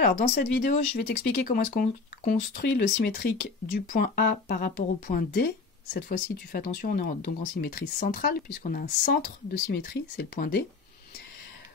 Alors, dans cette vidéo, je vais t'expliquer comment est-ce qu'on construit le symétrique du point A par rapport au point D. Cette fois-ci, tu fais attention, on est donc en symétrie centrale, puisqu'on a un centre de symétrie, c'est le point D.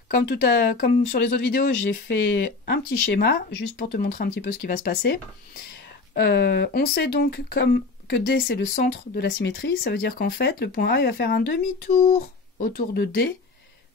Comme sur les autres vidéos, j'ai fait un petit schéma, juste pour te montrer un petit peu ce qui va se passer. On sait donc que D, c'est le centre de la symétrie. Ça veut dire qu'en fait, le point A il va faire un demi-tour autour de D,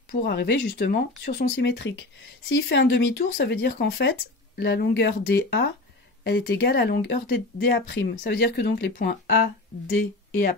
pour arriver justement sur son symétrique. S'il fait un demi-tour, ça veut dire qu'en fait, la longueur DA, elle est égale à la longueur DA'. Ça veut dire que donc les points A, D et A'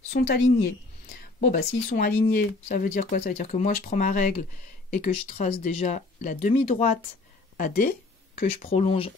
sont alignés. Bon, bah s'ils sont alignés, ça veut dire quoi? Ça veut dire que moi, je prends ma règle et que je trace déjà la demi-droite à D, que je prolonge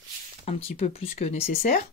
un petit peu plus que nécessaire.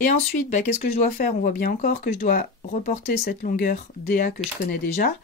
Et ensuite, bah, qu'est-ce que je dois faire? On voit bien encore que je dois reporter cette longueur DA que je connais déjà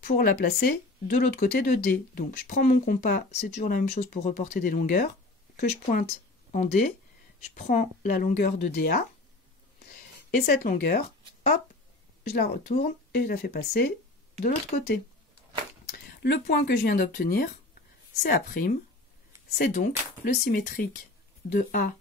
pour la placer de l'autre côté de D. Donc je prends mon compas, c'est toujours la même chose pour reporter des longueurs, que je pointe en D, je prends la longueur de DA, et cette longueur, hop, je la retourne et je la fais passer de l'autre côté. Le point que je viens d'obtenir, c'est A', c'est donc le symétrique de A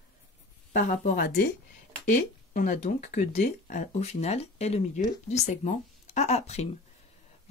par rapport à D, et on a donc que D, au final, est le milieu du segment AA'.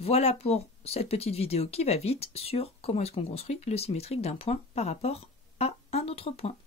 Voilà pour cette petite vidéo qui va vite sur comment est-ce qu'on construit le symétrique d'un point par rapport à un autre point.